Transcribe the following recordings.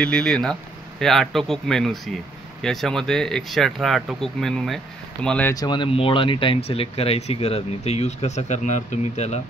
दिलेली आहे ना, हे ऑटो कुक मेनूची आहे। याच्यामध्ये 118 ऑटो कुक मेनू आहे। तुम्हाला याच्यामध्ये मोड आणि टाइम सिलेक्ट करायची गरज नाही। ते यूज कसं करणार तुम्ही त्याला,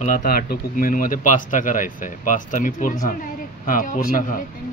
मला आता ऑटो कुक मेनूमध्ये पास्ता करायचा आहे। पास्ता मी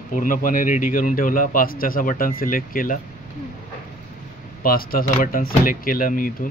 पूर्णपणे रेडी करून ठेवला। पास्त्याचा बटन सिलेक्ट केला, पास्ताचा बटन सिलेक्ट केला मी। इथून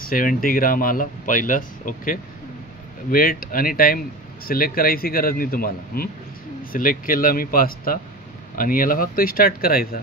70 ग्राम आला पहिलंच। ओके, वेट आणि टाइम सिलेक्ट करायची गरज नाही तुम्हाला। सिलेक्ट केला मी पास्ता आणि याला फक्त स्टार्ट करायचा।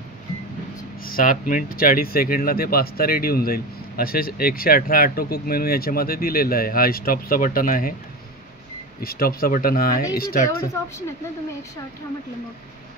7 मिनिट 40 सेकंडला ते पास्ता रेडी होऊन जाईल। असेच 118 ऑटो कुक मेनू याच्यामध्ये दिलेला आहे। हा स्टॉपचा बटन आहे, स्टॉपचा बटन हा आहे, स्टार्टचा ऑप्शन आहेत ना, तुम्ही 118 म्हटलं मग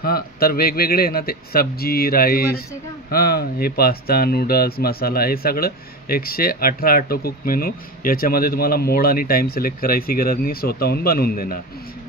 हां, तर वेगवेगळे आहे ना ते, सब्जी, राईस, हां, हे पास्ता, नूडल्स, मसाला, हे सगळं 118 ऑटो कुक मेनू। याच्यामध्ये तुम्हाला मोड आणि टाइम सिलेक्ट करायची गरज नाही, स्वतःहून बनवून देणार।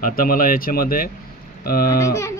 आता मला याच्यामध्ये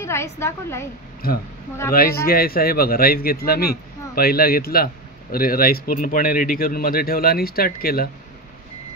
राईस दाखवलाय, हां राईस घ्यायचा आहे बघा। राईस घेतला मी, पहिला घेतला राईस, पूर्णपणे रेडी करून मध्ये ठेवला आणि स्टार्ट केला।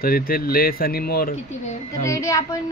तर इथे लेस आणि मोर रेडी आपण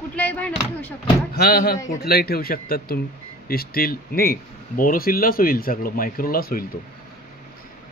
कुठल्याही भांड्यात ठेवू शकतो। हां, कुठलाही ठेवू शकतात तुम्ही। स्टील नाही, बोरोसिललाच होईल सगळं, मायक्रोलाच होईल तो,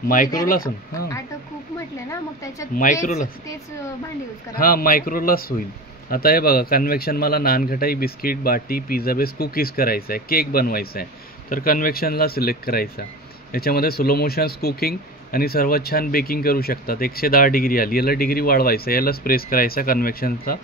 मायक्रोलाच म्हटलं ना, मग त्याच्यात मायक्रोलाच तेच भांडी यूज करा। हां, मायक्रोलाच होईल। आता हे बघा, कन्व्हेक्शन मला नानखटाई, बिस्किट, बाटी, पिझ्झा बेस, कुकीज करायचं आहे, केक बनवायचा आहे। तर कन्व्हेक्शनला सिलेक्ट करायचा। याच्यामध्ये स्लो मोशन्स कुकिंग आणि सर्वात छान बेकिंग करू शकतात। 110 डिग्री आली, याला डिग्री वाढवायचं, याला प्रेस करायचा कन्व्हेक्शनचा,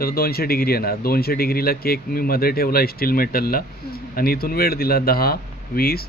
तर 200 डिग्री येणार। 200 डिग्रीला केक मी मध्ये ठेवला स्टील मेटलला आणि इथून वेळ दिला 10-20,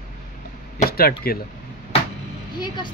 स्टार्ट केलं।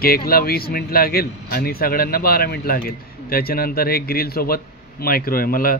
केकला 20 मिनिट लागेल आणि सगळ्यांना 12 मिनिट लागेल। त्याच्यानंतर हे ग्रिल सोबत मायक्रो आहे, मला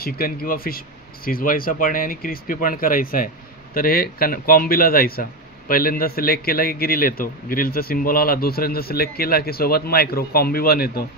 चिकन किंवा फिश शिजवायचं पण आहे आणि क्रिस्पी पण करायचं आहे। तर हे कॉम्बीला जायचा। पहिल्यांदा सिलेक्ट केला की ग्रिल येतो, ग्रिलचा सिम्बॉल आला। दुसऱ्यांदा सिलेक्ट केला की सोबत मायक्रो, कॉम्बी 1 येतो।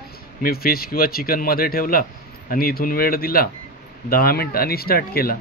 मी फिश किंवा चिकन मध्ये ठेवला आणि इथून वेळ दिला 10 मिनिट आणि स्टार्ट केला।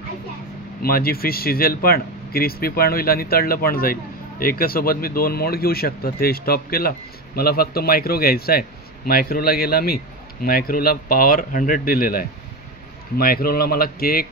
माझी फिश शिजेल पण, क्रिस्पी पण होईल आणि तळलं पण जाईल। एकासोबत मी 2 मोड घेऊ शकतो। ते स्टॉप केला, मला फक्त मायक्रो घ्यायचा आहे। मायक्रोला गेला मी, मायक्रोला पॉवर 100 दिलेला आहे। मायक्रोला मला केक,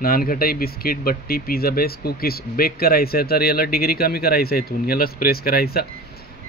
नानखटाई, बिस्किट, बट्टी, पिझ्झा बेस, कुकीज बेक करायचं आहे। तर याला डिग्री कमी करायचं आहे, इथून याला प्रेस करायचा।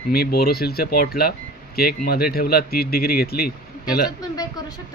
मी बोरोसिलच्या पॉटला केक मध्ये ठेवला, 30 डिग्री घेतली, याला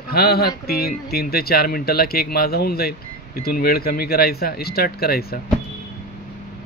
हां 3 ते 4 मिनिटाला केक माझा होऊन जाईल। इथून वेळ कमी करायचा, स्टार्ट करायचा।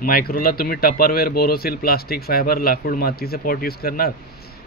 मायक्रोला तुम्ही टपरवेअर, बोरोसिल, प्लास्टिक, फायबर, लाकूड, मातीचे पॉट यूज करणार।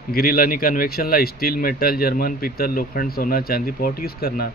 ग्रिल आणि कन्व्हेक्शनला स्टील, मेटल, जर्मन, पितळ, लोखंड, सोना, चांदी पॉट यूज करणार।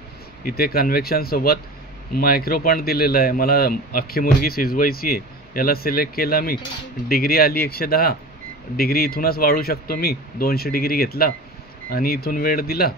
इथे कन्व्हेक्शन सोबत मायक्रो पण दिलेला आहे। मला अख्खी मुर्गी शिजवायची आहे, याला सिलेक्ट केला मी, डिग्री आली 110 डिग्री, इथूनच वाढू शकतो मी। 200 डिग्री घेतला आणि इथून वेळ दिला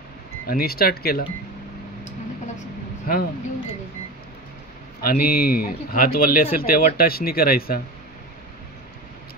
आणि स्टार्ट केला। हां, आणि हात वल्ले असेल तेव्हा टच नाही करायचा।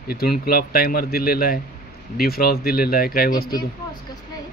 इथून क्लॉक टायमर दिलेला आहे, डिफ्रॉस्ट दिलेला आहे। काही वस्तू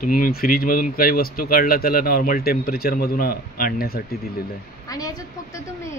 तुम्ही फ्रीजमधून काही वस्तू काढला त्याला नॉर्मल टेम्परेचरमधून आणण्यासाठी दिलेलं आहे। आणि याच्यात फक्त तुम्ही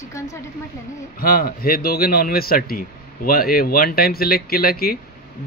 चिकनसाठीच म्हटलं ना? हां, हे दोघे नॉनव्हेजसाठी। 1 टाइम सिलेक्ट केला की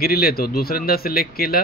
ग्रिल येतो, दुसऱ्यांदा सिलेक्ट केला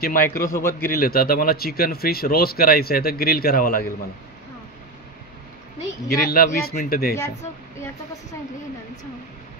की मायक्रोसोबत ग्रिल येतं। आता मला चिकन, फिश रोस्ट करायचं आहे, तर ग्रिल करावं लागेल मला। ग्रिलला 20 मिनिटं द्यायचं। याचं कसं सांगितलं हे नवीन सांगा।